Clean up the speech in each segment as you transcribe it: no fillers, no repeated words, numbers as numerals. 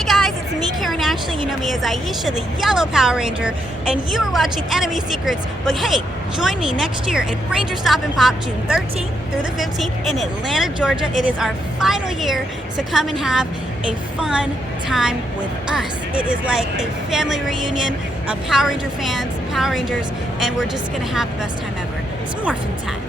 Hey guys, it's me, Karen Ashley. You know me as Aisha, the Yellow Power Ranger, and you are watching Enemy Secrets. But hey, join me next year at Ranger Stop and Pop, June 13th through the 15th in Atlanta, Georgia. It is our final year, so come and have a fun time with us. It is like a family reunion of Power Ranger fans, Power Rangers, and we're just gonna have the best time ever. It's morphin' time.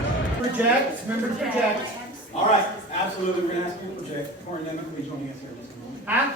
Project, remember to project. All right, absolutely, we're gonna ask you to project. Corin Nemec will be joining us here in just a moment. Huh?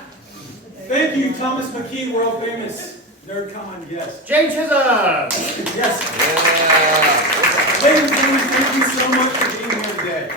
Thank you, Thomas McKee, world famous NerdCon guest. Jane Chisholm! Yes. Yeah. Ladies and gentlemen, thank you so much for being here today.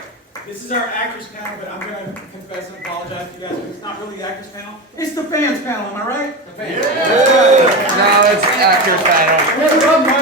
This is our actors panel, but I'm going to confess and apologize to you guys, but it's not really the actors panel. It's the fans panel, am I right? The fans. No, it's the actors panel.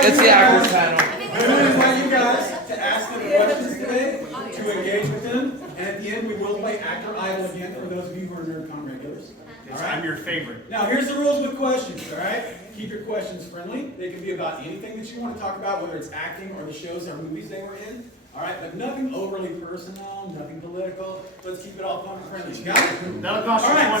It's the actors panel. I'm going to invite you guys to ask them questions today, to engage with them, and at the end we will play Actor Idol again for those of you who are NerdCon regulars. Yes, I'm your favorite. Now here's the rules with questions, all right? Keep your questions friendly. They can be about anything that you want to talk about, whether it's acting or the shows or movies they were in. All right, but nothing overly personal, nothing political. Let's keep it all fun and friendly. You got it? That'll cost you All right,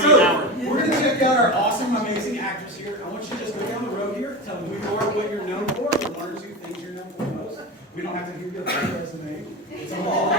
20 an hour. we're going to check out our awesome, amazing actors here. I want you to just go down the road here. Tell them who you are, what you're known for, the one or two things you're known for most. We don't have to hear your resume. It's all.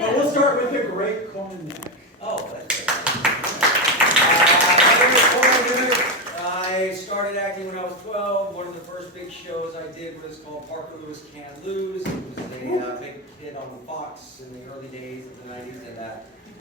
But we'll start with the great Corin Nemec. Oh, that's great. My name is Corin Nemec. I started acting when I was 12. One of the first big shows I did was called Parker Lewis Can't Lose. It was a big hit on Fox in the early days of the 90s, and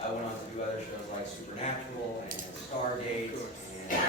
I went on to do other shows like Supernatural and Stargate, and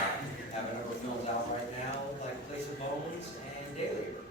have a number of films out right now like Place of Bones and Day Labor.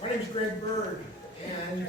My name is Greg Bird, and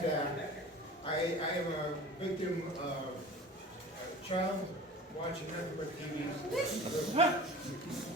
I am a victim of child watching nothing but TV.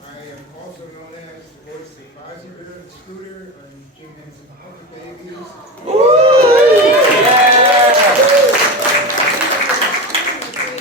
I am also known as the voice of Ozzy Ritter and Scooter on Jim Henson's Puppy Babies.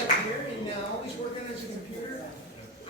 Up here and always working on his computer.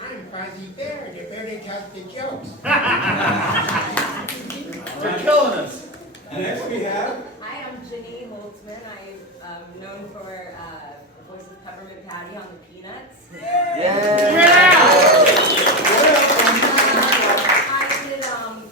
I'm Fuzzy Bear, the bear that tells the jokes. You're killing us. Next we have. Hi, I'm Gini Holtzman. I'm known for the voice of Peppermint Patty on the Peanuts. I did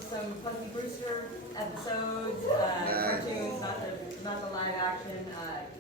some Puppy Brewster episodes, cartoons, not the live action.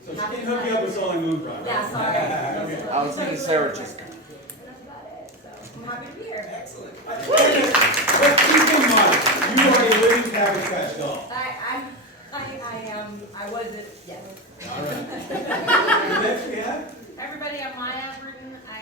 So she can hook you up with Solid Moon Rock. Yeah, sorry. Okay. I was thinking Sarah just. That's about it. So I'm happy to be here. Excellent. But keep in mind, you are a living Cabbage Patch doll. I wasn't, yes. All right. Next we have. Hi everybody, I'm Maia, Brewton. I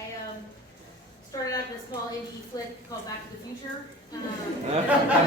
started out in a small indie flick called Back to the Future. I've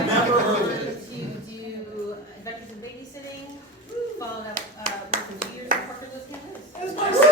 never heard of it. To do Adventures in Babysitting. Followed up with 2 years of Parker Lewis Can't Lose. That's my sister!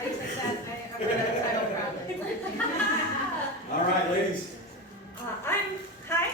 I take that, I wear that title proudly. All right, ladies.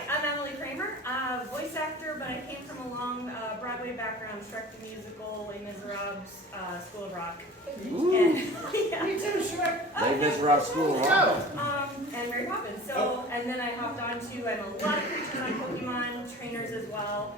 I'm Emily Kramer, voice actor, but I came from a long Broadway background, Shrek the Musical, Les Miserables, School of Rock. Ooh. And, yeah. Me too, sure. Les Miserables School of Rock. And Mary Poppins. So, and then I hopped on to, and a lot of creatures on Pokemon, trainers as well,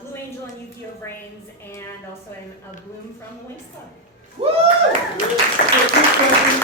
Blue Angel and Yu-Gi-Oh! Brains, and also I'm a Bloom from the Winx Club. Woo! So, quick question.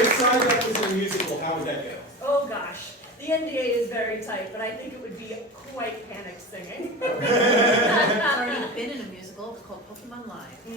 If Side Up was a musical, how would that go? Oh gosh. The NDA is very tight, but I think it would be quite panicked singing. It's already been in a musical. It's called Pokemon Live. I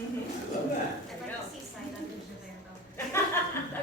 love that. I'd like to see Sign Up in Japan.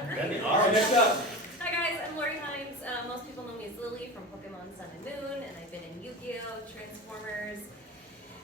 Agreed. All right, next up. Hi guys, I'm Lori Hines. Most people know me as Lily from Pokemon Sun and Moon, and I've been in Yu-Gi-Oh!, Transformers,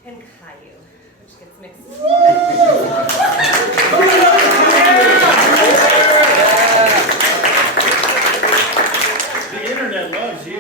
and Caillou, which gets mixed. The internet loves you.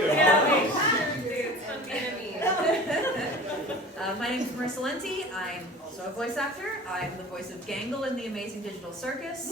My name is Marissa Lenti. I'm also a voice actor. I'm the voice of Gangle in The Amazing Digital Circus,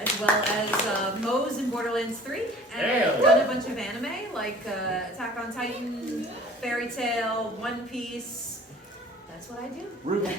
as well as Mose in Borderlands 3. And I've done a bunch of anime, like Attack on Titan, Fairy Tail, One Piece. That's what I do. Ruben.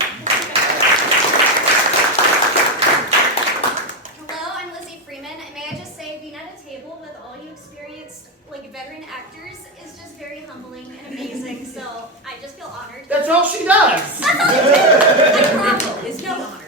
Hello, I'm Lizzie Freeman, and may I just say, being at a table table with all you experienced, like veteran actors, is just very humbling and amazing. So I just feel honored. That's all she does. That's all I do. It's no honor.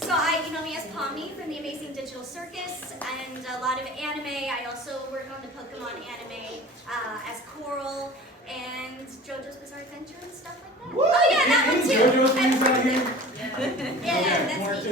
So you know me as Tami from the Amazing Digital Circus and a lot of anime. I also work on the Pokemon anime as Coral and JoJo's Bizarre Adventure and stuff like that. Woo! Oh yeah, that one too. JoJo's fans out here? Yeah, Okay, one or that's me.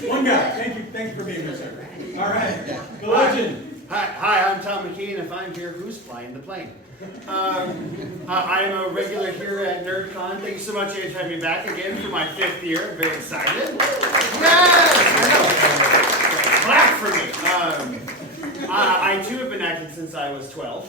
two. One guy. Thank you for being here, sir. All right, the legend. Hi, I'm Tom McKee, and if I'm here, who's flying the plane? I am a regular here at NerdCon. Thank you so much for having me back again for my 5th year. I'm very excited. Yes! Clap for me. I too have been acting since I was 12.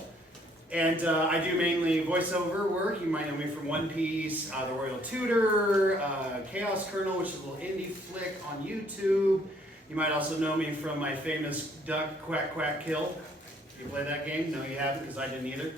And I do mainly voiceover work. You might know me from One Piece, The Royal Tutor, Chaos Colonel, which is a little indie flick on YouTube. You might also know me from my famous Duck Quack Quack Kill. You play that game? No, you haven't, because I didn't either.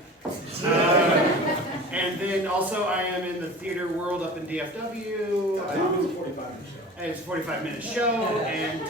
And then also I am in the theater world up in DFW. It's a 45-minute show. It's a 45-minute show, and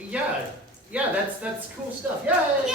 yeah, that's cool stuff. Yay!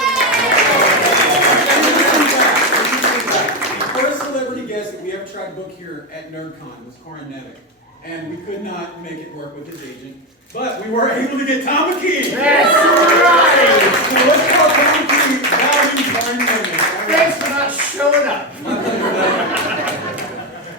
The first celebrity guest that we ever tried to book here at NerdCon was Corin Nemec, and we could not make it work with his agent, but we were able to get Tom McKee. That's right! So let's call Tom McKee Valentine Corin Nemec. Thanks for not showing up.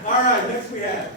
All right, next we have.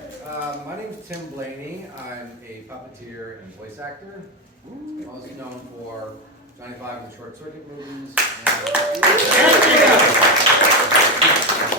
My name's Tim Blaney. I'm a puppeteer and voice actor. I'm also known for 95 and Short Circuit movies.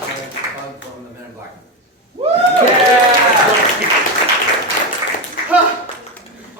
And Bug from the Men in Black movies.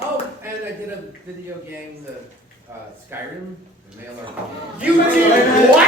Oh, and I did a video game, the Skyrim, the Mail or You did what?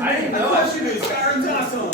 I didn't know. Skyrim's awesome.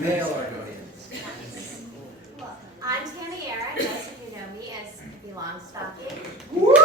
Mail or I'm Tami Erin, most of you know me as Pippi Longstocking. Woo! I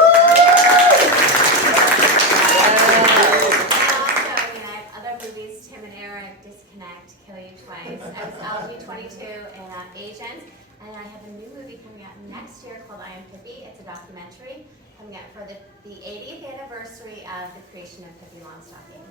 have other movies, Tim and Eric, Disconnect, Kill You Twice, XLV22, and Agent. And I have a new movie coming out next year called I Am Pippi. It's a documentary coming out for the 80th anniversary of the creation of Pippi Longstocking.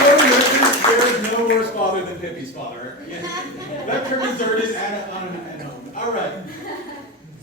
There is no worse father than Pippi's father. Lecture reserved at home. All right.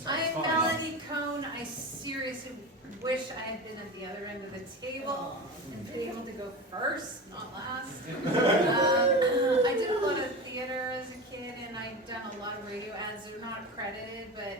I'm Melanie Kohn. I seriously wish I had been at the other end of the table and been able to go first, not last. I did a lot of theater as a kid, and I've done a lot of radio ads. They're not credited, but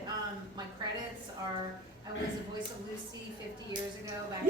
my credits are I was the voice of Lucy 50 years ago back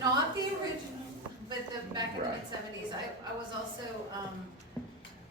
not the original, but back in the mid-70s. I was also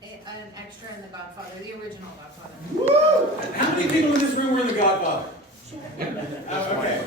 an extra in The Godfather, the original Godfather. Woo! How many people in this room were in The Godfather? Okay.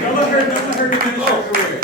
Don't let her diminish her career.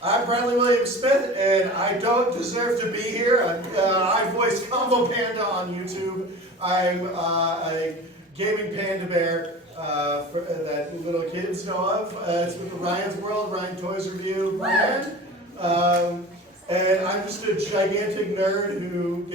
I'm Bradley William Smith, and I don't deserve to be here. I voice Combo Panda on YouTube. I'm a gaming panda bear that little kids know of. It's with the Ryan's World, Ryan Toys Review brand. And I'm just a gigantic nerd who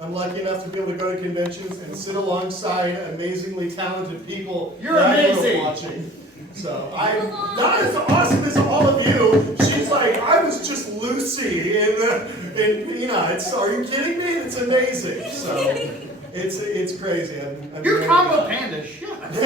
I'm lucky enough to be able to go to conventions and sit alongside amazingly talented people. You're amazing. Watching. So I'm not as awesome as all of you. She's like, I was just Lucy in Peanuts. Are you kidding me? It's amazing. So it's crazy. You're Combo Panda. Shut up. So,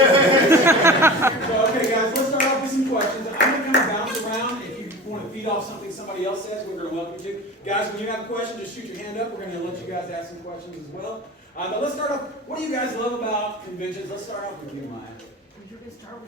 okay, guys, let's start off with some questions. I'm going to kind of bounce around. If you want to feed off something somebody else says, we're going to welcome you to. Guys, when you have a question, just shoot your hand up. We're going to let you guys ask some questions as well. But let's start off. What do you guys love about conventions? Let's start off with you, Maia.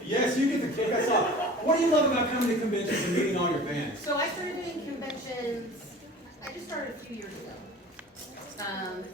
Yes, you get to kick us off. What do you love about coming to conventions and meeting all your fans? So I started doing conventions, I just started a few years ago.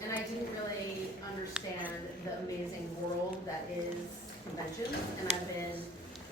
And I didn't really understand the amazing world that is conventions. And I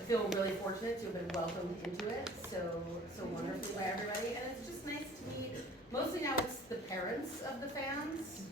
feel really fortunate to have been welcomed into it so wonderfully by everybody. And it's just nice to meet, mostly now it's the parents of the fans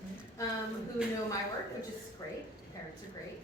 who know my work, which is great. Parents are great.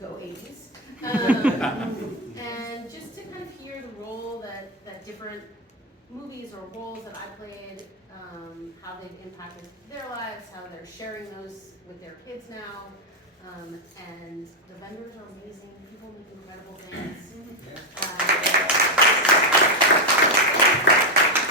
go 80s. And just to kind of hear the role that different movies or roles that I played, how they've impacted their lives, how they're sharing those with their kids now. And the vendors are amazing. People make incredible things.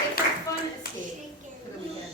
It's a fun escape for the weekend.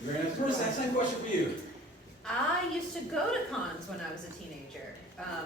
Very nice. Marissa, same question for you. I used to go to cons when I was a teenager.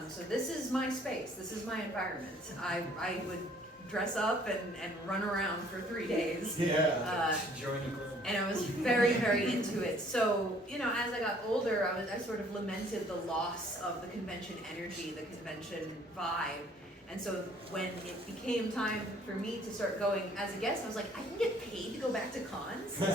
So this is my space. This is my environment. I would dress up and run around for 3 days. Yeah. Join the club. And I was very, very into it. So, you know, as I got older, I sort of lamented the loss of the convention energy, the convention vibe. And so when it became time for me to start going as a guest, I was like, I can get paid to go back to cons? Sweet.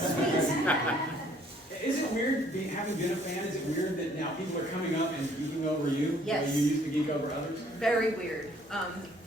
Is it weird, having been a fan, is it weird that now people are coming up and geeking over you? Yes. The way you used to geek over others? Very weird.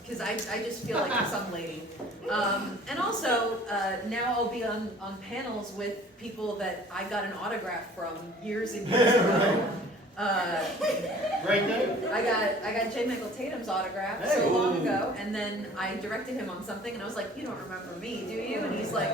Because I just feel like some lady. And also, now I'll be on panels with people that I got an autograph from years and years ago. Right there? I got J. Michael Tatum's autograph so long ago, and then I directed him on something, and I was like, you don't remember me, do you? And he's like,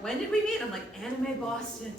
when did we meet? I'm like, Anime Boston.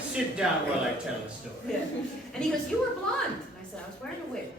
Sit down while I tell the story. Yeah. And he goes, you were blonde. And I said, I was wearing a wig.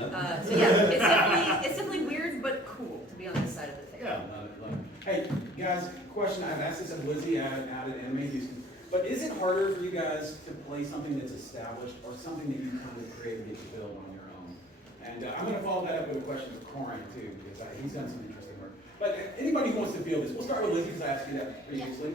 So yeah, it's definitely weird, but cool to be on this side of the table. Yeah, love it. Hey, guys, question, I've asked this of Lizzie out at Anime Houston, but is it harder for you guys to play something that's established or something that you kind of create and get to build on your own? And I'm going to follow that up with a question of Corin, too, because he's done some interesting work. But anybody who wants to field this, we'll start with Lizzie, because I asked you that previously.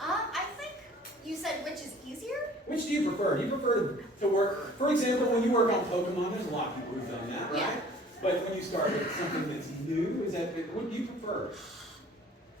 I think you said which is easier? Which do you prefer? Do you prefer to work, for example, when you work on Pokemon, there's a lot of people who've done that, right? Yeah. But when you start with something that's new, what do you prefer?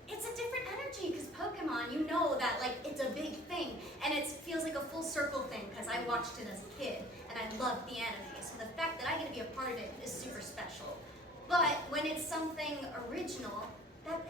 It's a different energy because Pokemon, you know that like it's a big thing and it feels like a full circle thing because I watched it as a kid and I loved the anime. So the fact that I get to be a part of it is super special. But when it's something original,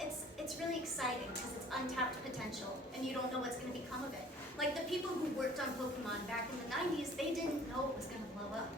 it's really exciting because it's untapped potential and you don't know what's going to become of it. Like the people who worked on Pokemon back in the 90s, they didn't know it was going to blow up.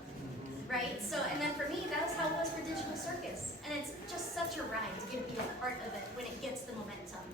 Right? So, and then for me, that was how it was for Digital Circus. And it's just such a ride to get to be a part of it when it gets the momentum.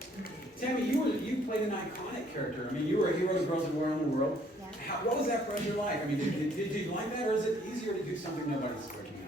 Tami, you played an iconic character. I mean, you were a hero of Girls That Were on the World. Yeah. What was that pressure like? I mean, did you like that, or is it easier to do something nobody's working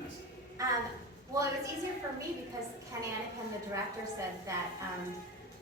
on? Well, it was easier for me because Ken Anakin, the director, said that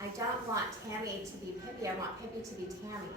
I don't want Tami to be Pippi, I want Pippi to be Tami.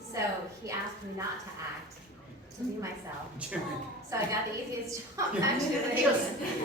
So he asked me not to act, to be myself. So I got the easiest job, actually.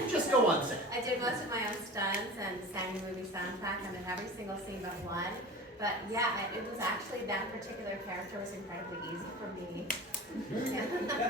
Just go on, set. I did most of my own stunts and sang the movie soundtrack. I'm in every single scene but one. But yeah, it was actually, that particular character was incredibly easy for me.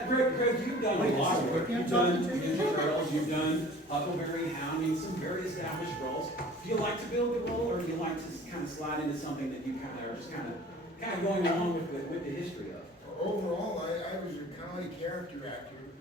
Greg, you've done a lot of work. You've done Ninja Turtles, you've done Huckleberry Hound, I mean, some very established roles. Do you like to build the role, or do you like to kind of slide into something that you kind of are just kind of going along with the history of? Overall, I was a comedy character actor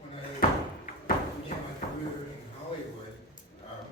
when I began my career in Hollywood,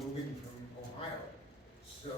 moving from Ohio. So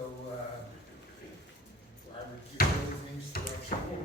I would do other things throughout school,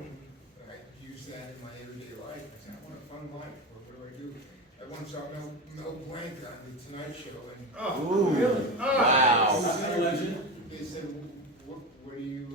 and I use that in my everyday life. I said, I want a fun life. What do I do? I once saw Mel Blanc on The Tonight Show, and really? Wow. They said, what do you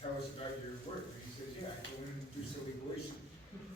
tell us about your work? And he says, yeah, I go in and do silly voices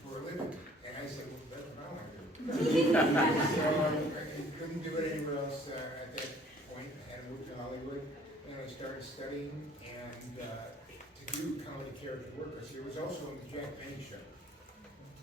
for a living. And I said, well, that's what I want to do. So I couldn't do it anywhere else at that point. I had to move to Hollywood, and I started studying and to do comedy character work. Because it was also on the Jack Benny show.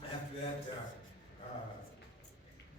After that,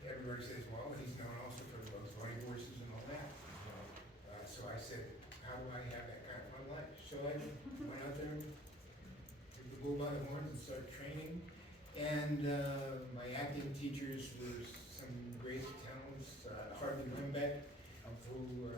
everybody says, well, he's known also for those funny voices and all that. So I said, how do I have that kind of fun life? So I went out there, took the bull by the horns and started training. And my acting teachers were some great talents. Harvey Limbeck, who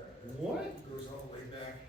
goes all the way back.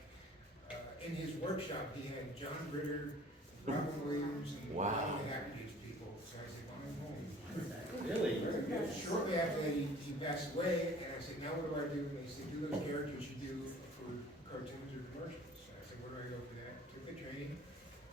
In his workshop, he had John Ritter, Robin Williams, and a lot of the Happy Days people. So I said, well, I'm home. Really? Very good. Shortly after that, he passed away, and I said, now what do I do? And they said, do those characters you do for cartoons or commercials. So I said, where do I go for that? Took the training,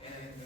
and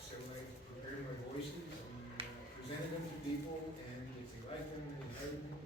so I prepared my voices and presented them people, and if they like them, they hire them. And,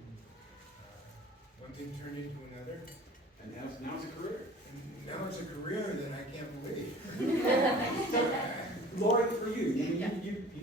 one thing turned into another. And now it's a career. And now it's a career that I can't believe. Lori, for you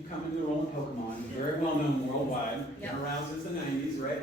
come into the role in Pokemon, very well known worldwide, been around since the 90s, right?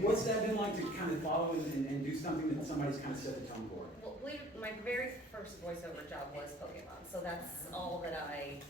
What's that been like to kind of follow and do something that somebody's kind of set the tone for? Well, believe it, my very first voiceover job was Pokemon, so that's all that I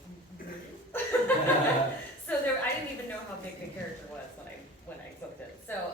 so I didn't even know how big the character was when I booked it. So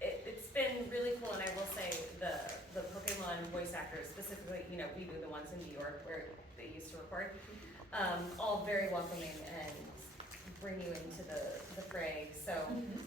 it's been really cool, and I will say the Pokemon voice actors, specifically, we do the ones in New York where they used to record, all very welcoming and bring you into the fray. So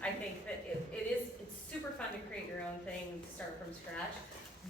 I think that it's super fun to create your own thing, to start from scratch,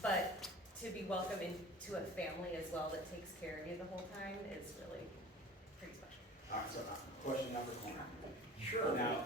but to be welcomed into a family as well that takes care of you the whole time is really pretty special. All right, so question now for Kohn. Sure. Now,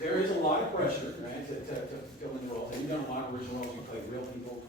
there is a lot of pressure, right, to fill in roles. And you've done a lot of original roles, you've played real people,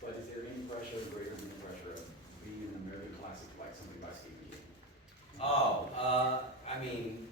but is there any pressure greater than the pressure of being an American classic like something by Stephen King? I mean,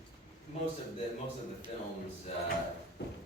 most of the films,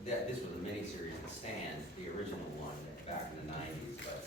this was a miniseries, The Stand, the original one back in the 90s, but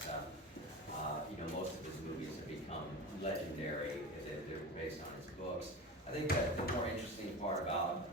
most of his movies have become legendary. They're based on his books. I think that the more interesting part about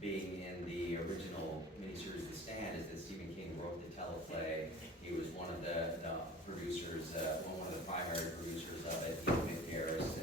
being in the original miniseries The Stand is that Stephen King wrote the teleplay. He was one of the producers, one of the primary producers of it. He was Mick Garris,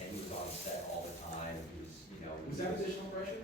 and he was on set all the time. He was, Was that additional pressure?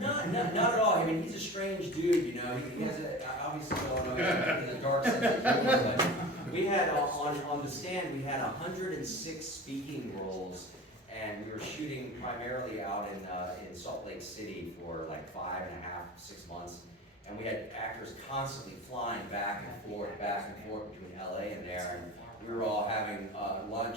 Not at all. I mean, he's a strange dude. He has obviously a dark sense of humor. But we had on The Stand, we had 106 speaking roles. And we were shooting primarily out in Salt Lake City for like 5.5, 6 months. And we had actors constantly flying back and forth between LA and there. And we were all having lunch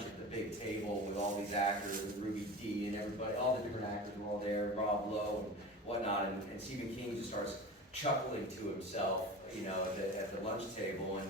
at the big table with all these actors, and Ruby Dee and everybody, all the different actors were all there, Rob Lowe and whatnot. And Stephen King just starts chuckling to himself, at the lunch table.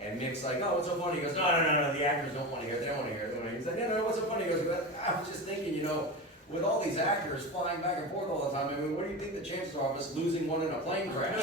And Mick's like, oh, what's so funny? He goes, no, the actors don't want to hear it. They don't want to hear it. He's like, no, what's so funny? He goes, I was just thinking, with all these actors flying back and forth all the time, I mean, what do you think the chances are of us losing one in a plane crash?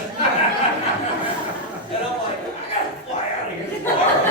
And I'm like, I gotta fly out of here tomorrow.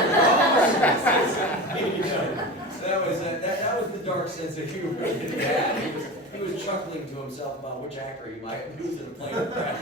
That was the dark sense of humor that he had. He was chuckling to himself about which actor he might lose in a plane crash.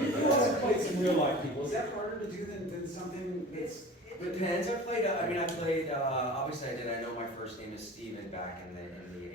You also played some real life people. Is that harder to do than something that's... It depends. Obviously I know my first name is Steven back in the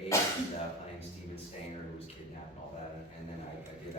80s, playing Steven Stainer, who was kidnapped and all that. And then I did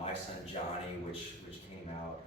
My Son Johnny, which came out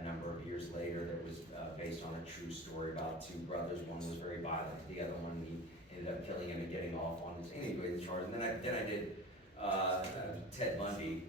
a number of years later, that was based on a true story about two brothers. One was very violent, the other one, he ended up killing him and getting off on his charge. And then I did Ted Bundy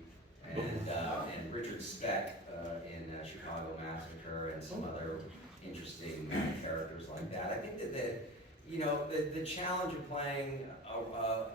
and Richard Speck in Chicago Massacre, and some other interesting characters like that. I think that the challenge of playing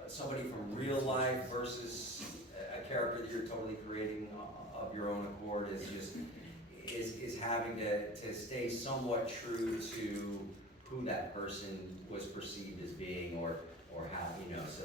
somebody from real life versus a character that you're totally creating of your own accord is having to stay somewhat true to who that person was perceived as being, or have, so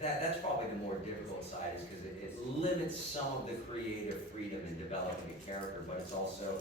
that's probably the more difficult side, is because it limits some of the creative freedom in developing a character, but it's also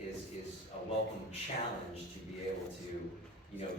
is a welcome challenge to be able to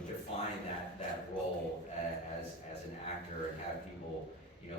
define that role as an actor, and have people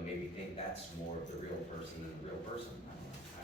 maybe think that's more of the real person than the real person.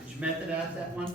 Did you method act that one?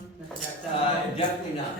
Definitely not.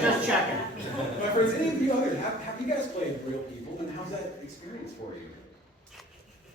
Just checking. My friends, any of you other, have you guys played real people, and how's that experience for you?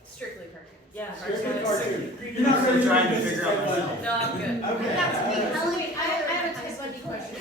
Strictly cartoons. Yeah. Strictly cartoons. You're not really trying to figure out myself. No, I'm good. Okay. Melanie, I have a Ted Bundy question.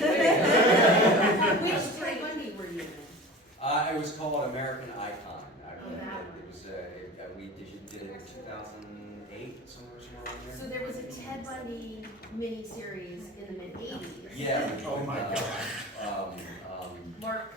Which Ted Bundy were you in? It was called American Icon. That one. We did it in 2008, somewhere around there. So there was a Ted Bundy miniseries in the mid-'80s. Yeah. Oh my God. Mark.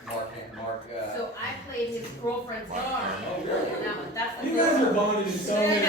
So I played his girlfriend's daughter. Oh, really? That one. That's the You guys are bonded in so many ways. I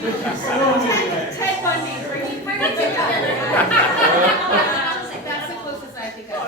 know. So many ways. Ted Bundy, bring it together. That's the closest I think I've got.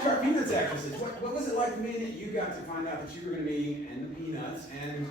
Sharpie, that's actresses, what was it like the minute you got to find out that you were going to be in the Peanuts, and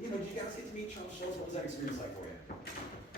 you know, did you guys get to meet Charles Schultz? What was that experience like for you?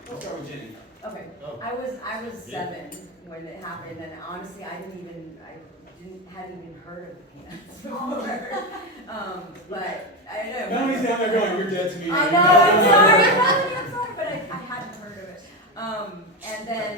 We'll start with Jenny. Okay, I was 7 when it happened, and honestly, hadn't even heard of the Peanuts before. But I know. Melanie's down there going, "You're dead to me." I know. I'm sorry, but I hadn't heard of it. And then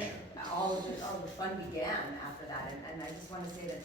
all the fun began after that, and I just want to say that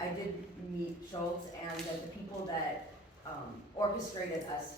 I did meet Schultz, and that the people that orchestrated us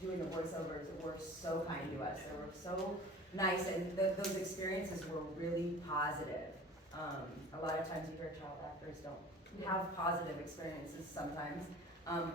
doing the voiceovers were so kind to us. They were so nice, and those experiences were really positive. A lot of times you hear child actors don't have positive experiences sometimes.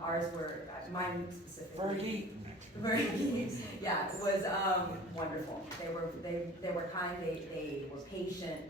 Ours were, mine specifically. Fergie. Yeah, it was wonderful. They were kind, they were patient,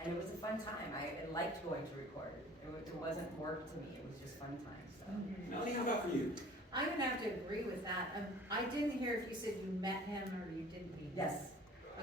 and it was a fun time. I liked going to record. It wasn't work to me, it was just fun time. So. Melanie, how about for you? I'm gonna have to agree with that. I didn't hear if you said you met him or you didn't meet him. Yes.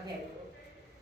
Okay.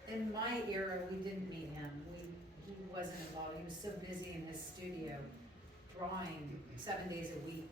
In my era, we didn't meet him. He wasn't involved. He was so busy in his studio, drawing 7 days a week.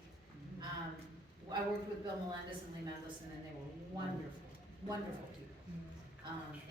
I worked with Bill Melendez and Lee Mendelson, and they were wonderful, wonderful people.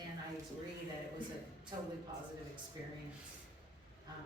And I agree that it was a totally positive experience.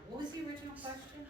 What was the original question?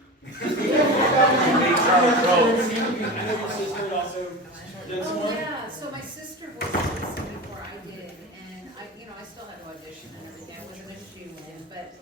Oh yeah, so my sister was listening before I did, and I still had to audition and everything. I wasn't a shoe-in, but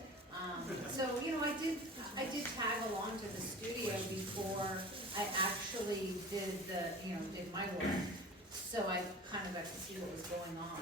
so I did tag along to the studio before I actually did did my work. So I kind of got to see what was going on,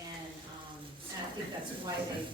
and I think that's why they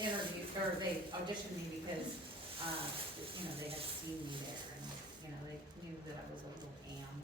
interviewed or they auditioned me because they had seen me there, and they knew that I was a little ham,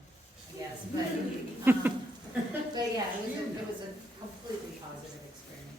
I guess. But yeah, it was a completely positive experience.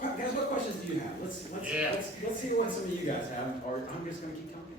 Guys, what questions do you have? Let's hear what some of you guys have, or I'm just going to keep talking.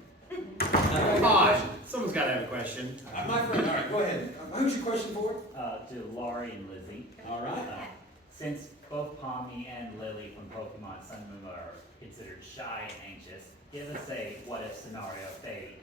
Come on, someone's got to have a question. My friend, all right, go ahead. Who's your question for? To Laurie and Lizzie. All right. Since both Pommy and Lily from Pokemon Sun and Moon are considered shy and anxious, give us a what-if scenario if they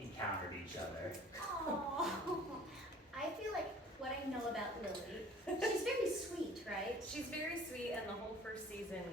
encountered each other. Oh, I feel like what I know about Lily, she's very sweet, right? She's very sweet, and the whole first season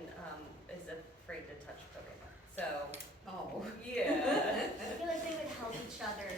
is afraid to touch Pokemon. So, yeah. I feel like they would help each other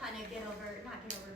kind of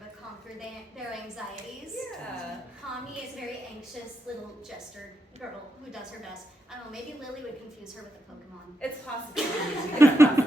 but conquer their anxieties. Yeah. Tommy is a very anxious little jester girl who does her best. I don't know, maybe Lily would confuse her with a Pokemon. It's possible.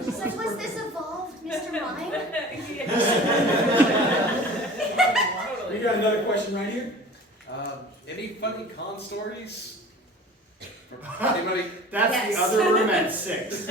She's like, was this evolved, Mr. Mime? We got another question right here. Any funny con stories? Anybody? That's the other room at 6.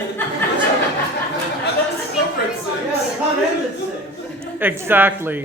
Yes, con ended 6. Exactly.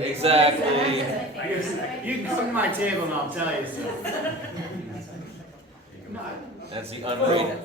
You can come to my table and I'll tell you something. That's the unrated.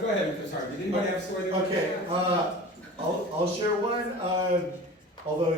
Go ahead, sorry. Did anybody have a story? Okay, I'll share one. Although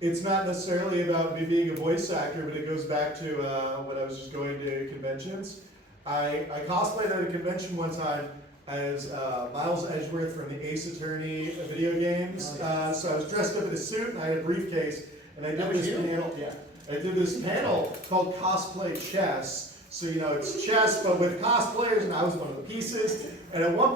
it's not necessarily about me being a voice actor, but it goes back to when I was just going to conventions. I cosplayed at a convention one time as Miles Edgeworth from the Ace Attorney video games. So I was dressed up in a suit and I had a briefcase, and I did this panel. Yeah, I did this panel called Cosplay Chess. So it's chess, but with cosplayers, and I was one of the pieces. And at one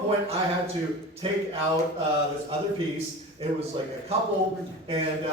point, I had to take out this other piece. It was like a couple, and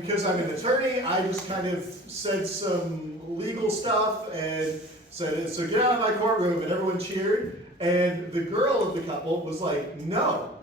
because I'm an attorney, I just kind of said some legal stuff and said, "So get out of my courtroom," and everyone cheered. And the girl of the couple was like, "No,"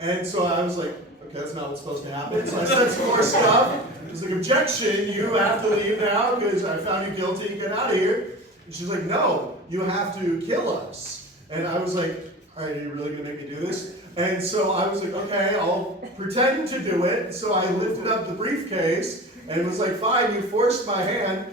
and so I was like, "Okay, that's not what's supposed to happen." So I said some more stuff. It was like, "Objection, you have to leave now because I found you guilty, get out of here." And she's like, "No, you have to kill us." And I was like, "All right, are you really gonna make me do this?" And so I was like, "Okay, I'll pretend to do it." So I lifted up the briefcase and it was like, "Fine, you forced my hand."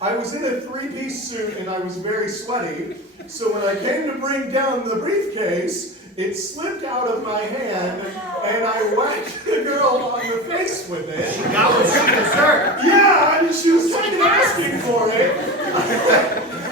I was in a 3-piece suit and I was very sweaty. So when I came to bring down the briefcase, it slipped out of my hand, and I whacked the girl on the face with it. She got what she deserved. Yeah, and she was kind of asking for it.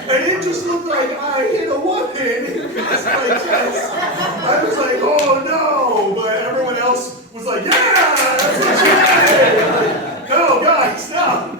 And it just looked like I hit a woman across my chest. I was like, oh no, but everyone else was like, yeah, that's what you did. Like, no, guys, no.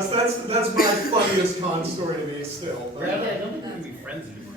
So that's my funniest con story to me still. Bradley, I don't think we can be friends anymore.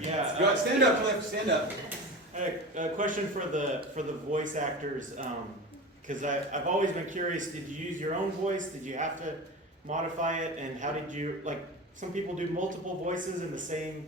Yeah, stand up, Cliff, stand up. A question for the voice actors, because I've always been curious, did you use your own voice? Did you have to modify it? And how did you, like, some people do multiple voices in the same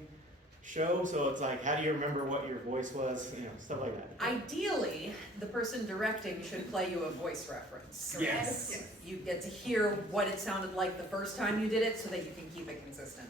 show, so it's like, how do you remember what your voice was? You know, stuff like that. Ideally, the person directing should play you a voice reference. Yes. You get to hear what it sounded like the first time you did it so that you can keep it consistent.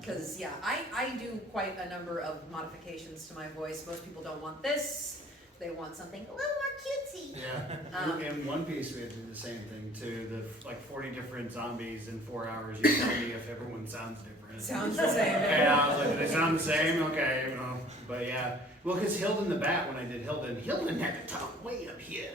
Because, I do quite a number of modifications to my voice. Most people don't want this. They want something a little more cutesy. Yeah. In One Piece, we had to do the same thing too. The 40 different zombies in 4 hours. You tell me if everyone sounds different. Sounds the same. Yeah, I was like, do they sound the same? Okay, you know. But yeah. Well, because Hilden the Bat, when I did Hilden had to talk way up here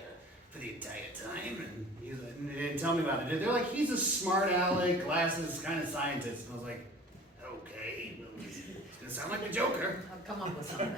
for the entire time, and they didn't tell me about it. They're like, he's a smart aleck, glasses, kind of scientist. And I was like, okay, it's gonna sound like the Joker. I'll come up with something.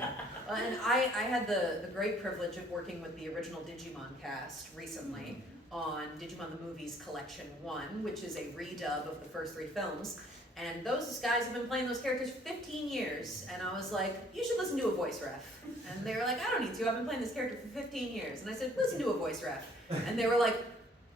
And I had the great privilege of working with the original Digimon cast recently on Digimon the Movies Collection 1, which is a redub of the first 3 films. And those guys have been playing those characters for 15 years. And I was like, you should listen to a voice ref. And they were like, I don't need to. I've been playing this character for 15 years. And I said, listen to a voice ref. And they were like,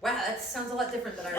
wow, that sounds a lot different than I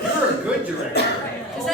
remember. You're a good director. Because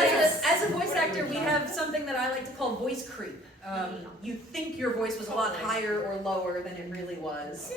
as a voice actor, we have something that I like to call voice creep. You think your voice was a lot higher or lower than it really was.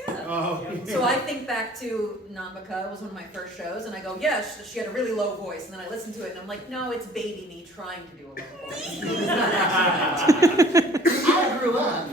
So I think back to Nambika, it was one of my first shows, and I go, yeah, she had a really low voice. And then I listen to it, and I'm like, no, it's baby me trying to do a low voice. It's not actually. I grew up.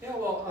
Yeah, well,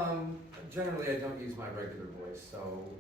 generally I don't use my regular voice, so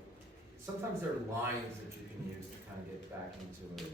sometimes there are lines that you can use to kind of get back into it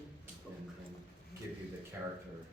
and give you the character.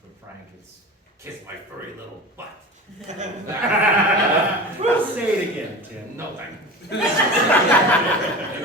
For Frank, it's kiss my furry little butt. Say it again, Tim. No, thank you.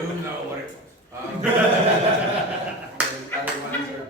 You know what it was. Other ones are,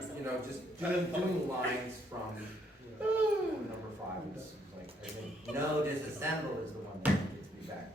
just doing lines from, number 5 is like, I think, no, disassemble is the one that gets me back.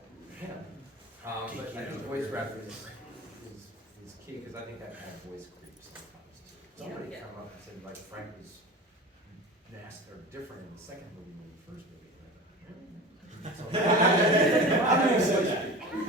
But I think voice rap is key, because I think I've had voice creep sometimes. Somebody come up and said, like, Frank was nasty or different in the second movie than the first movie.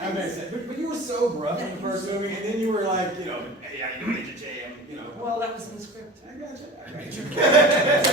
I may say, but you were so gruff in the first movie, and then you were like, hey, how you doing, Agent J? Well, that was in the script. I got you.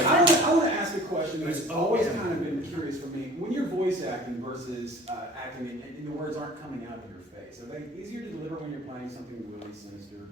I want to ask a question that's always kind of been curious for me. When you're voice acting versus acting, and the words aren't coming out of your face, are they easier to deliver when you're playing something really sinister?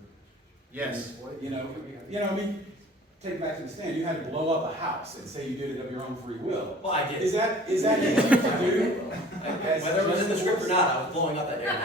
Yes. I mean, take it back to the stand. You had to blow up a house and say you did it of your own free will. Well, I did. Is that easy to do? Whether it was in the script or not, I was blowing up that area. I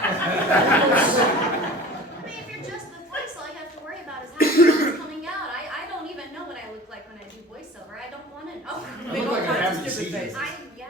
mean, if you're just the voice, all you have to worry about is how it's coming out. I don't even know what I look like when I do voiceover. I don't want to know. I look like I'm having a seizure.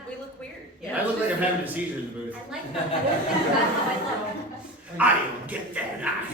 We look weird. I look like I'm having a seizure in the booth. I like that. That's how I look. I'll get that. I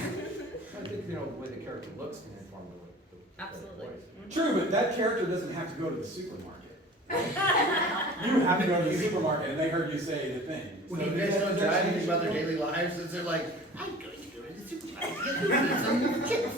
think, the way the character looks can inform the Absolutely. voice. True, but that character doesn't have to go to the supermarket. You have to go to the supermarket, and they heard you say the thing. When you guys don't try anything about their daily lives, it's they're like, I'm going to go to the supermarket.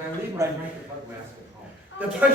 I leave my Pug mask at home. The Pug,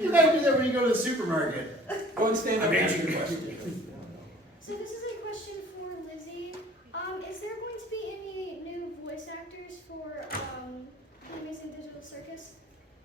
you might do that when you go to the supermarket. Go and stand up and answer the question. So this is a question for Lizzie. Is there going to be any new voice actors for the Amazing Digital Circus?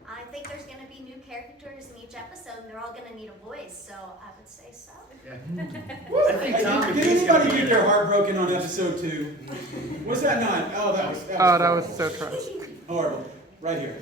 I think there's going to be new characters in each episode, and they're all going to need a voice, so I would say so. Did anybody get their heart broken on episode 2? Was that not? Oh, that was so trash. Horrible. Right here.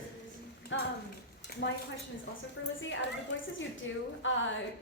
My question is also for Lizzie. Out of the voices you do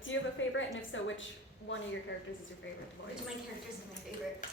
you have a favorite? And if so, which one of your characters is your favorite voice? Which of my characters is my favorite?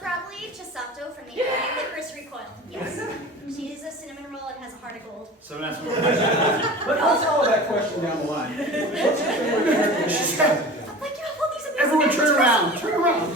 Probably Chisato from the Licorice Recoil. Yes. She's a cinnamon roll and has a heart of gold. So that's what Let's follow that question down the line. What's your favorite character? Like, you have all these amazing everyone turn around, actors. turn around.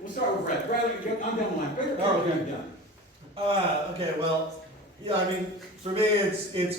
We'll start with Brad. Brad, I'm down the line.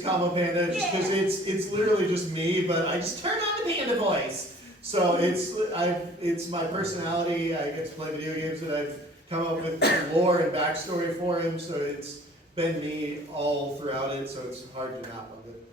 Combo Panda, just because it's literally just me, but I just turn on the panda voice. So it's my personality. I get to play video games, and I've come up with lore and backstory for him. So it's been me all throughout it. So it's hard to not love it.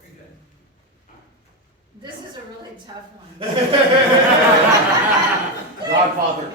Very good. This is a really tough one. Godfather.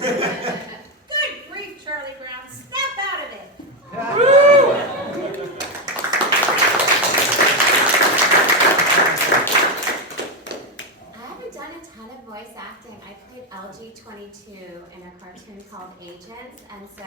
Good grief, Charlie Brown, snap out of it. I haven't done a ton of voice acting. I played LG22 in a cartoon called Agents, and so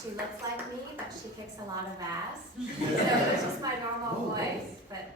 she looks like me, but she kicks a lot of ass. So it's just my normal voice, but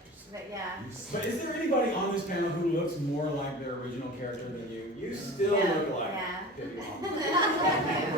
yeah. But is there anybody on this panel who looks more like their original character than you? You still Yeah, look like Pippi.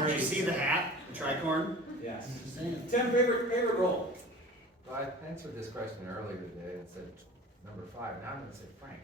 Did you see the hat? The tricorn? Yes. Tim, favorite role? Well, I answered this question earlier today and said number 5. Now I'm going to say Frank.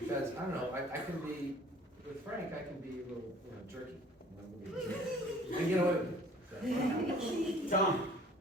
Because I don't know, I can be with Frank. I can be a little, jerky. I get away with it. Tom.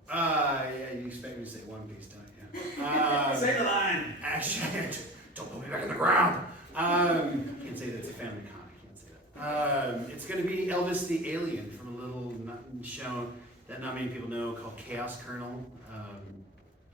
Yeah, you expect me to say One Piece, don't you? Say the line. Actually, don't put me back in the ground. Can't say that it's a family con. I can't say that. It's going to be Elvis the Alien from a little show that not many people know called Chaos Colonel.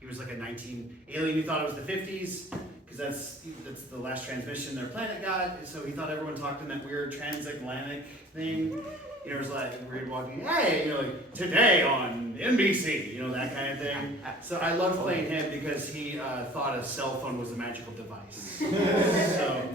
He was like a alien who thought it was the 50s because that's the last transmission their planet got. So he thought everyone talked in that weird transatlantic thing. It was like weird walking, hey, like today on NBC, that kind of thing. So I loved playing him because he thought a cell phone was a magical device. So,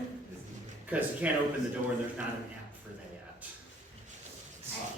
because you can't open the door and there's not an app for that.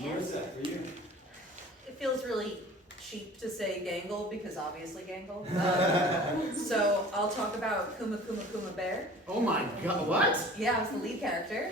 Melissa, for you. It feels really cheap to say Gangle because obviously Gangle. So I'll talk about Kuma Kuma Kuma Bear. Oh my god, what? Yeah, I was the lead character.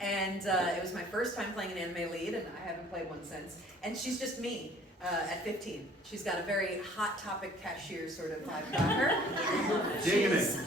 And it was my first time playing an anime lead, and I haven't played one since. And she's just me at 15. She's got a very hot topic cashier sort of vibe about her.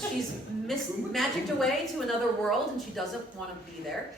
She's magicked away to another world, and she doesn't want to be there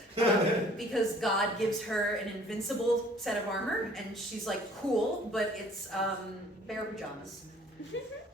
because God gives her an invincible set of armor, and she's like, cool, but it's bear pajamas.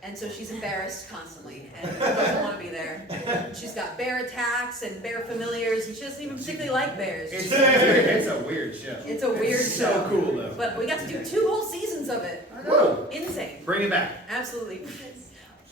And so she's embarrassed constantly and doesn't want to be there. She's got bear attacks and bear familiars, and she doesn't even particularly like bears. It's a weird show. It's a weird show. So cool though. But we got to do 2 whole seasons of it. Whoa. Insane. Bring it back. Absolutely. If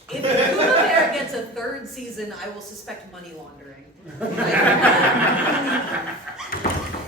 Kuma Bear gets a 3rd season, I will suspect money laundering.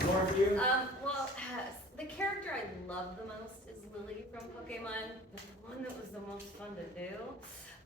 More for you? Well, the character I love the most is Lily from Pokemon. The one that was the most fun to do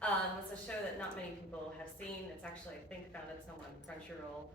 was a show that not many people have seen. It's actually, I think, found its home on Crunchyroll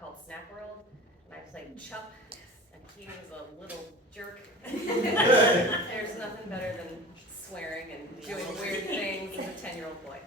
called Snack World. And I played Chuck, and he was a little jerk. There's nothing better than swearing and doing weird things as a 10-year-old boy.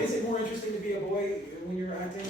Is it more interesting to be a boy when you're acting?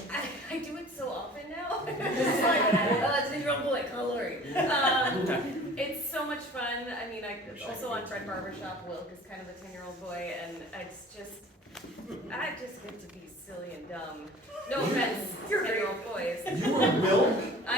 I do it so often now. It's like, 10-year-old boy, call Lori. It's so much fun. I mean, also on Fred Barbershop, Wilk is kind of a 10-year-old boy, and I just get to be silly and dumb. No offense, 10-year-old boys. You were Wilk? I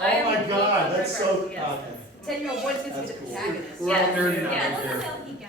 am oh my god, Wilk that's from so. Fred Barbershop, yes. 10-year-old boys get to be the protagonist. We're all nerdy now. Yes.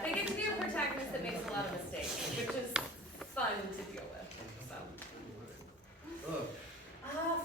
They get to be a protagonist that makes a lot of mistakes, which is fun to deal with. So.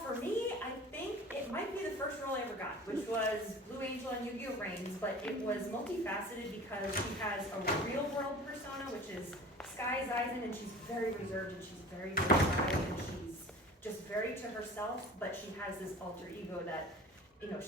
For me, I think it might be the first role I ever got, which was Blue Angel on Yu-Gi-Oh! Reigns, but it was multifaceted because she has a real world persona, which is Sky Eisen, and she's very reserved, and she's very shy, and she's just very to herself, but she has this alter ego that,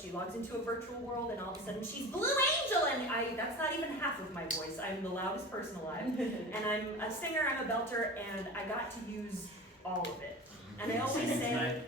she logs into a virtual world, and all of a sudden she's Blue Angel, and that's not even half of my voice. I'm the loudest person alive, and I'm a singer, I'm a belter, and I got to use all of it. And I always say,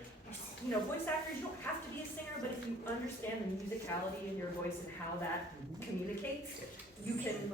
voice actors, you don't have to be a singer, but if you understand the musicality in your voice and how that communicates, you can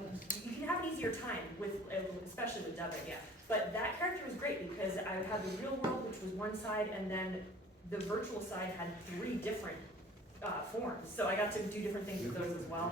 have an easier time with, especially with dubbing. Yeah. But that character was great because I had the real world, which was one side, and then the virtual side had 3 different forms. So I got to do different things with those as well.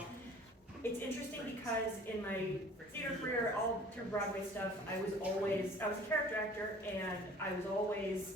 It's interesting because in my theater career, all through Broadway stuff, I was a character actor, and I was always,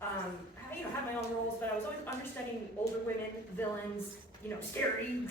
had my own roles, but I was always understudying older women, villains, scary,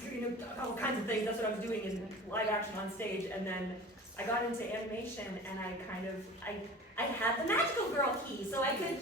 all kinds of things. That's what I was doing in live action on stage. And then I got into animation, and I had the magical girl key, so I could,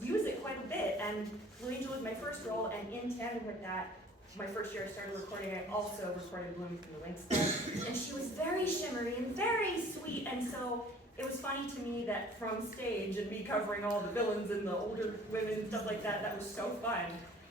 use it quite a bit. And Blue Angel was my first role, and in tandem with that, my first year I started recording, I also recorded Bloom from the Longstocking. And she was very shimmery and very sweet, and so it was funny to me that from stage and me covering all the villains and the older women and stuff like that, that was so fun.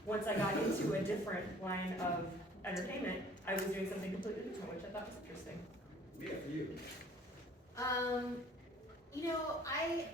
Once I got into a different line of entertainment, I was doing something completely different, which I thought was interesting. Yeah, for you.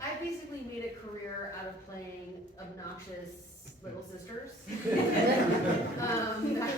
I basically made a career out of playing obnoxious little sisters. That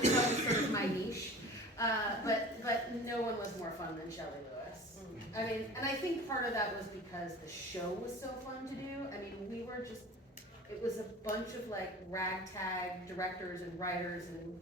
was sort of my niche. But no one was more fun than Shelley Lewis. I mean, and I think part of that was because the show was so fun to do. I mean, it was a bunch of like ragtag directors and writers and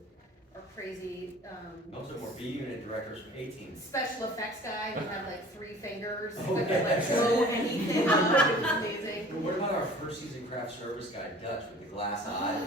crazy. Those are more B-unit directors from 18. Special effects guy who had like 3 fingers, who could like throw anything up. It was amazing. Well, what about our first season craft service guy, Dutch, with the glass eye?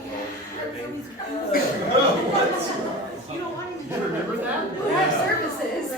You don't want to You remember that? craft services.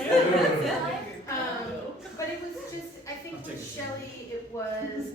But it was just, I think with Shelley,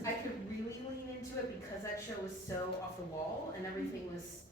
I could really lean into it because that show was so off the wall and everything was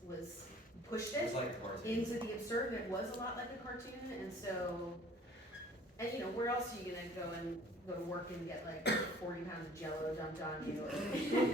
pushed it like a cartoon. into the absurd, and it was a lot like a cartoon, and so, and where else are you gonna go to work and get like 40 pounds of Jello dumped on you, or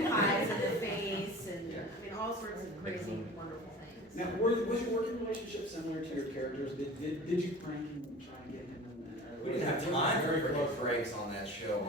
pies in the face, and I mean all sorts of crazy, wonderful things. Now, was your working relationship similar to your characters? Did you plan on trying to get him in there? We didn't have time for freaking breaks on that show.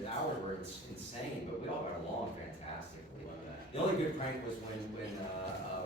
The hours were insane, but we all got along fantastically. The only good prank was when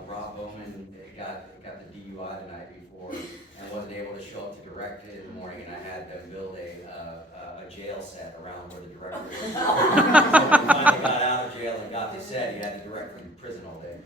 Rob Bowman got the DUI the night before and wasn't able to show up to direct it in the morning, and I had them build a jail set around where the director was. He finally got out of jail and got the set. He had to direct from prison all day.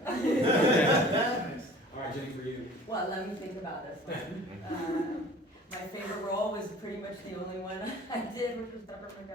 All right, Jenny, for you. Well, let me think about this one. My favorite role was pretty much the only one I did, which was Peppermint.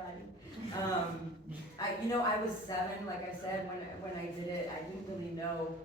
I was 7, like I said, when I did it. I didn't really know.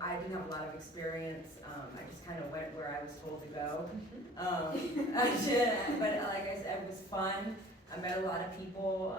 I didn't have a lot of experience. I just kind of went where I was told to go. I did, but like I said, it was fun. I met a lot of people.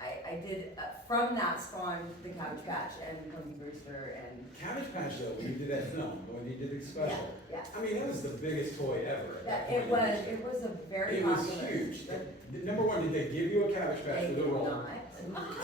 I did, from that spawned the Cabbage Patch and Punky Brewster and... Cabbage Patch, though, when you did that film, when you did the special, yeah. I mean, that was the biggest toy ever. It was a very popular. It was huge. Number one, did they give you a Cabbage Patch for the role?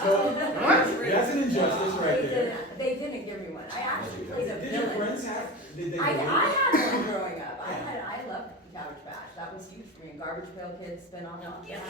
So, that's an injustice right there. They didn't give me one. I actually played a villain. Did your friends have? Did they? I had one growing up. I loved Cabbage Patch. That was huge for me. Garbage Pail Kids spin off. Yep.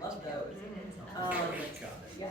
I love those. Yeah,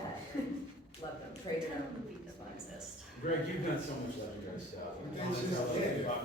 love them. Traded them. Greg, you've done so much legendary stuff.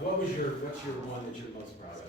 What's your one that you're most proud of?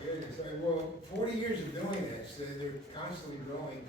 Well, 40 years of doing this, they're constantly growing.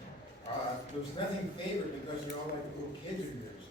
There was nothing favorite because they're all like little kids in yours.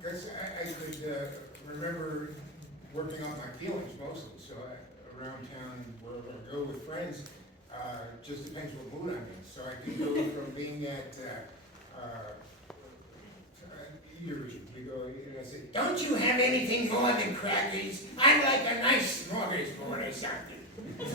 Because I could remember working on my feelings mostly, so around town, wherever I go with friends, just depends what mood I'm in. So I could go from being at eatery, we go, and I say, don't you have anything more than crackers? I'd like a nice smorgasbord or something.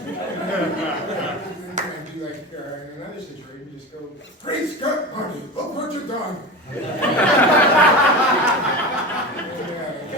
And I do like in another situation, you just go, great Scott, honey, look what you've done. Can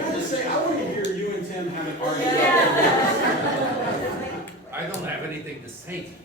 I just say, I want to hear you and Tim have an argument. I don't have anything to say to you.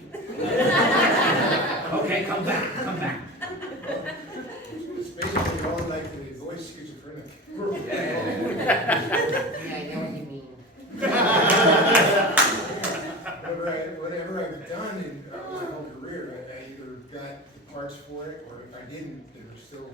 Okay, come back. It's basically all like the voice schizophrenic. Yeah, I know what you mean. Whatever I've done in my whole career, I either got the parts for it, or if I didn't, they were still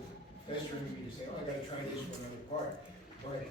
pestering me to say, oh, I gotta try this for another part. But,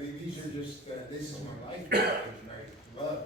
these are just, this is my life, and I love.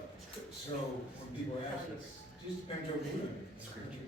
So when people ask, it just depends on who I'm in.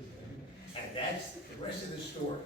And that's the rest of the story.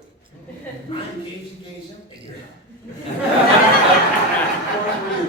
I'm Casey Kasem, and you're not.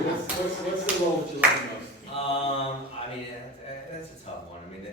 What's the role that you love the most? I mean, that's a tough one. I mean,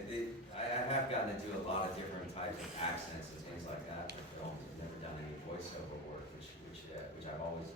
I have gotten to do a lot of different types of accents and things like that for films. I've never done any voiceover work, which I always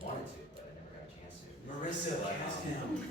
wanted to, but I never got a chance to. Priscilla, ask him.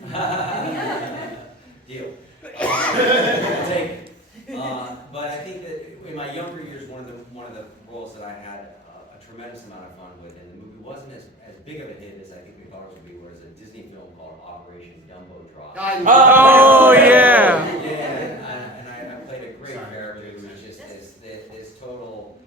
Deal. Take it. But I think that in my younger years, one of the roles that I had a tremendous amount of fun with, and the movie wasn't as big of a hit as I think we thought it would be, was a Disney film called Operation Dumbo Drop. Oh, yeah. Yeah, and I played a great character who was just this total,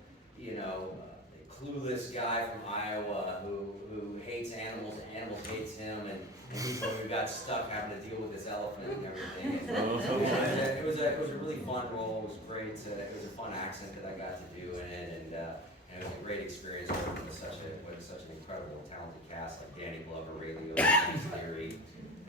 clueless guy from Iowa who hates animals, and animals hates him, and people who got stuck having to deal with this elephant and everything. And it was a really fun role. It was great. It was a fun accent that I got to do in it, and it was a great experience working with such an incredible, talented cast like Danny Glover, Ray Liotta, James Leary,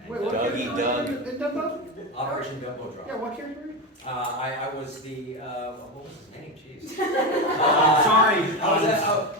and Dumbo? Operation Dumbo Drop. Yeah, what character? I was the what was his name? Jeez. Sorry.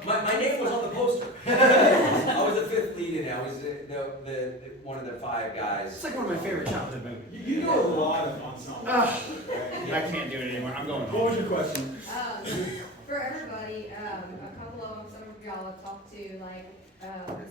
My name was on the poster. I was the fifth lead in it. I was the one of the five guys. It's like one of my favorite childhood movies. You know a lot of ensemble. I can't do it anymore. I'm going. What was your question? For everybody, a couple of them, some of y'all have talked to, like,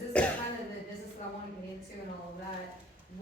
this is kind of the business that I want to get into and all of that. I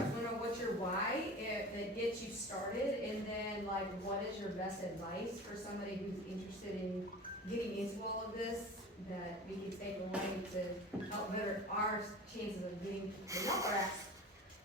was wondering what's your why that gets you started, and then like what is your best advice for somebody who's interested in getting into all of this that we can take away to help better our chances of getting to know our ass.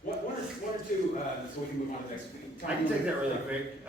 One or two, so we can move on to the next week. I can take that really quick.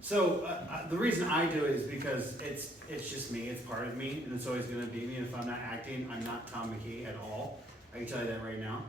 So the reason I do it is because it's just me. It's part of me, and it's always going to be me. And if I'm not acting, I'm not Tom McKee at all. I can tell you that right now.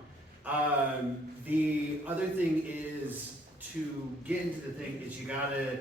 The other thing is to get into the thing is you gotta,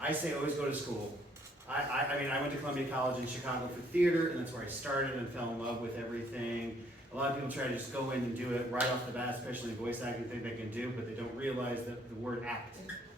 I say always go to school. I mean, I went to Columbia College in Chicago for theater, and that's where I started and fell in love with everything. A lot of people try to just go in and do it right off the bat, especially in voice acting, think they can do, but they don't realize that the word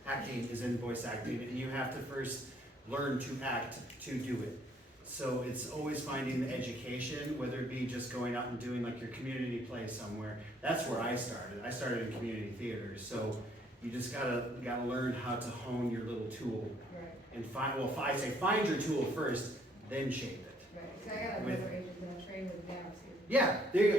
acting is in voice acting, and you have to first learn to act to do it. So it's always finding the education, whether it be just going out and doing like your community play somewhere. That's where I started. I started in community theater. So you just gotta learn how to hone your little tool. Right. And find your tool first, then shape it. Right. So I got a brother agent that I trained with the Gals here. Yeah, there you go.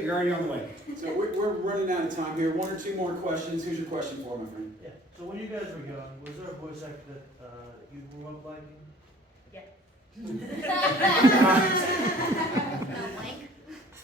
You're already on the way. So we're running out of time here. One or two more questions. Who's your question for, my friend? Yeah. So when you guys were young, was there a voice actor that you grew up liking?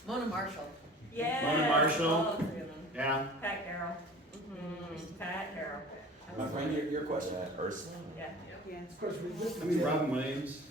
Mona Marshall. Yeah. Mona Marshall. All three of them. Yeah. Pat Carroll. Pat Carroll. My friend, your question. Ursula? Yeah. I mean, Robin Williams.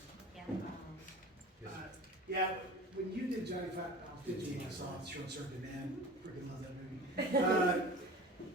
Yeah, when you did Johnny Five, I was 15, I saw it, Short Circuit Man, freaking love that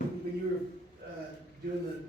movie. When you were doing the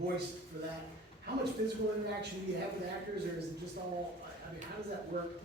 voice for that, how much physical interaction do you have with actors, or is it just all, I mean, how does that work?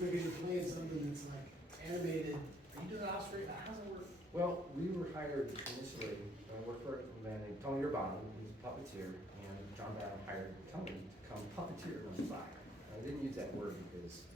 Because you're playing something that's like animated, are you doing the house rate, how does that work? Well, we were hired initially, I worked for a man named Tony Urbano, who's a puppeteer, and John Barron hired Tony to come puppeteer on the side. I didn't use that word because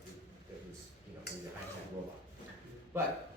it was, maybe a high-tech robot. But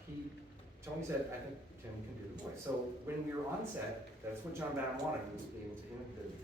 Tony said, I think Tim can do the voice. So when we were on set, that's what John Barron wanted, was to be able to,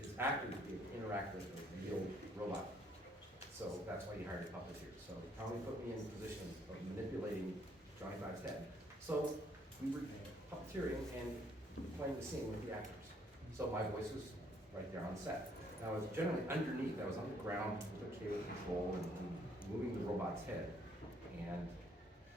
his actor to be able to interact with a real robot. So that's why he hired a puppeteer. So Tony put me in the position of manipulating Johnny Five's head. So we were puppeteering and playing the scene with the actors. So my voice was right there on set. And I was generally underneath, I was on the ground with a cable control and moving the robot's head and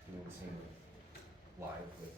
doing the scene live with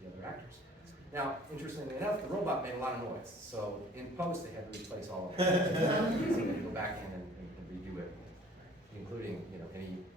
the other actors. Now, interestingly enough, the robot made a lot of noise. So in post, they had to replace all of it. So they had to go back in and redo it, including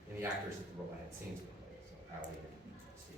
any actors that the robot had scenes with. So Allie and Steve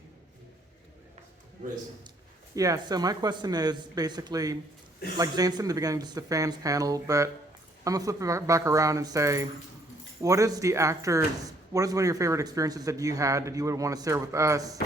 and Riz. Yeah, so my question is basically, like Jane said in the beginning, just a fans panel, but I'm gonna flip it back around and say, what is one of your favorite experiences that you had that you would want to share with us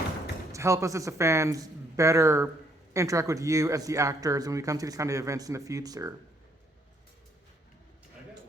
to help us as the fans better interact with you as the actors when we come to these kind of events in the future? I got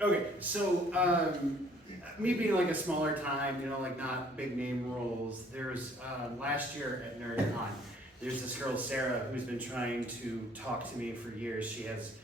one. Okay, so me being like a smaller time, like not big name roles, there's last year at NerdCon, there's this girl, Sarah, who's been trying to talk to me for years. She has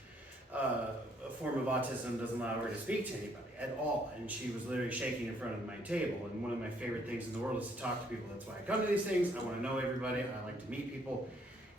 a form of autism doesn't allow her to speak to anybody at all. And she was literally shaking in front of my table. And one of my favorite things in the world is to talk to people. That's why I come to these things. I want to know everybody. I like to meet people.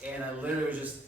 And I literally was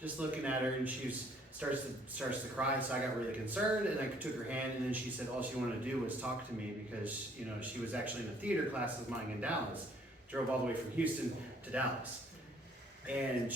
just looking at her, and she starts to cry. So I got really concerned, and I took her hand, and then she said all she wanted to do was talk to me because, you know, she was actually in a theater class of mine in Dallas. Drove all the way from Houston to Dallas. And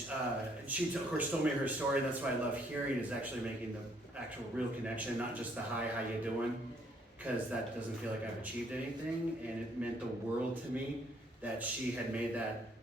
she, of course, told me her story. And that's what I love hearing, is actually making the actual real connection, not just the hi, how you doing? Because that doesn't feel like I've achieved anything. And it meant the world to me that she had made that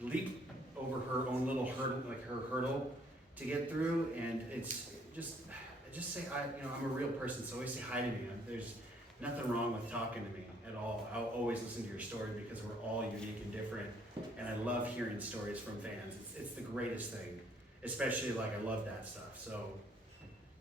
leap over her own little hurdle, like her hurdle to get through. And it's just say hi. You know, I'm a real person, so always say hi to me. There's nothing wrong with talking to me at all. I'll always listen to your story because we're all unique and different. And I love hearing stories from fans. It's the greatest thing, especially like I love that stuff. So,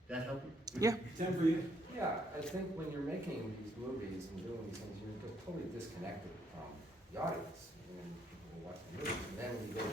that help you? Yeah. 10 for you. Yeah, I think when you're making these movies and doing these things, you're totally disconnected from the audience. And then people will watch the movies, and then when you go to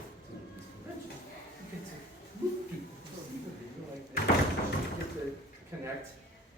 these conventions, you get to meet people, see what they do like this, you get to connect,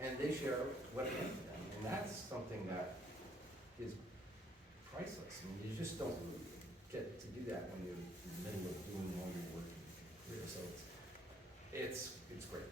and they share what happened to them. And that's something that is priceless. I mean, you just don't get to do that when you're in the middle of doing all your work in your career. So it's great.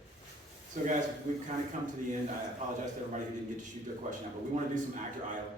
So guys, we've kind of come to the end. I apologize to everybody who didn't get to shoot their question out, but we want to do some actor idol.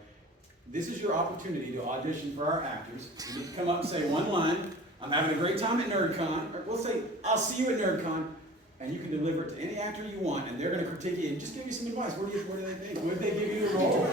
This is your opportunity to audition for our actors. You need to come up and say one line. I'm having a great time at NerdCon. Or we'll say, I'll see you at NerdCon. And you can deliver it to any actor you want, and they're going to critique you and just give you some advice. What do they think? Would they give you a role?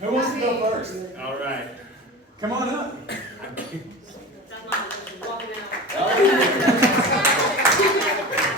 Who wants to go first? All right. Come on up.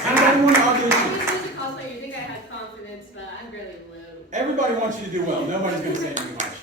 Anybody want to audition? You think I had confidence, but I'm really low. Everybody wants you to do well. Nobody's going to say anything much.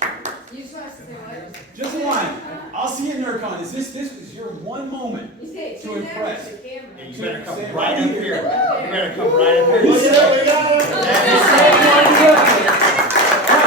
You just want us to say what? Just one. I'll see you at NerdCon. This is your one moment You say to impress. Yeah, you better come right up here. You better come right up here. We got it.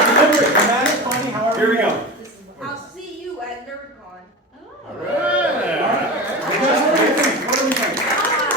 Deliver it. Dramatic, funny, however. Here we go. I'll see you at NerdCon. All right. What do we think?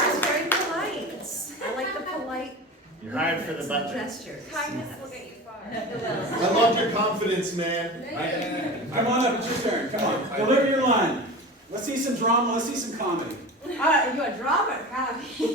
It's very polite. I like the polite You're hired for the button. gestures. Kindness will get you far. I love your confidence, man. Come on up. It's your turn. Come on. Deliver your line. Let's see some drama. Let's see some comedy. You want drama or comedy? You're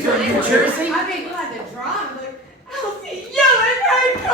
from New Jersey? I mean, you want the drama. Like, I'll see you at NerdCon.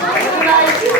What did I do?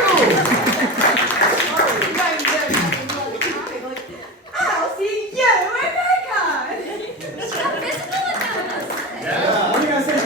I'll see you at NerdCon. Yeah. What do you guys think?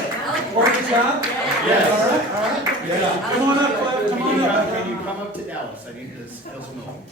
Work the job? Yes. All right. Yeah. Come on up, Clive. Come on up. Can you come up to Dallas? I need to spill some milk.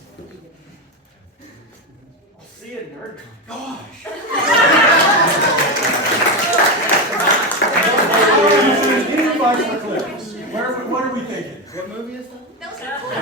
I'll see you at NerdCon. Gosh. Any advice for Cliff? What are we thinking? What movie is that? Those are cool. What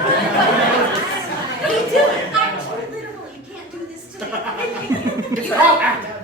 are you doing? Actually, literally, you can't do this to me.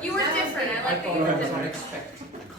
You were different. I like that you were different.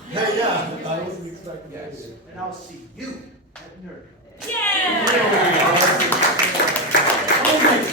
Hey, yeah, I wasn't expecting that. And I'll see you at NerdCon. Yeah!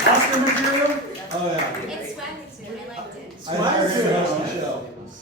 Oscar material? Oh, yeah. It's swag suit. I liked it. I hired him on the show.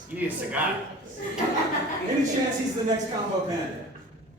You need a cigar. Any chance he's the next combo panda?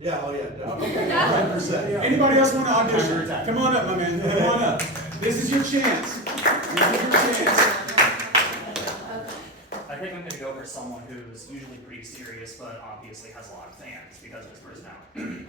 Yeah, oh yeah, definitely. 100%. Anybody else want to audition? Come on up, my man. Come on up. This is your chance. This is your chance. I think I'm going to go for someone who's usually pretty serious, but obviously has a lot of fans because of his personality.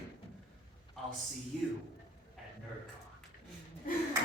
I'll see you at NerdCon.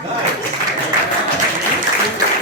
Nice.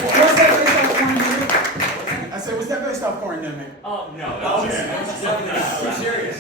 Was that based off Corin Nemec? I said, was that based off Corin Nemec? Oh, no. That was Too serious.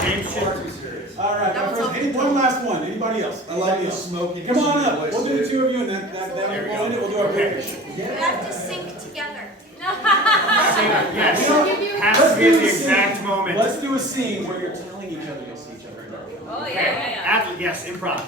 James Short. Too serious. All right, my friends. One last one. Anybody else? I like the smoking. Come on up. We'll do the two of you, and then we'll end it. We'll do our big picture. We have to sync together. Yes. Has to be at the exact moment. Let's do a scene where you're telling each other you'll see each other. Oh, yeah. Yes, improv.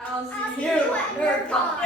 I'll see you at NerdCon.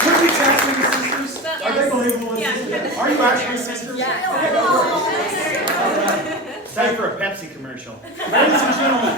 Could we cast the sisters? Are they believable as sisters? Are you actually sisters? It's time for a Pepsi commercial. Ladies and gentlemen,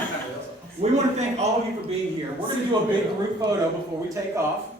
we want to thank all of you for being here. We're going to do a big group photo before we take off.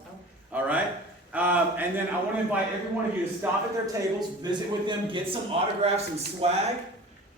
All right? And then I want to invite every one of you to stop at their tables, visit with them, get some autographs and swag.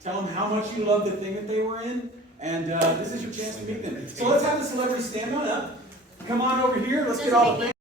Tell them how much you love the thing that they were in. And this is your chance to meet them. So let's have the celebrity stand on up. Come on over here. Let's get all the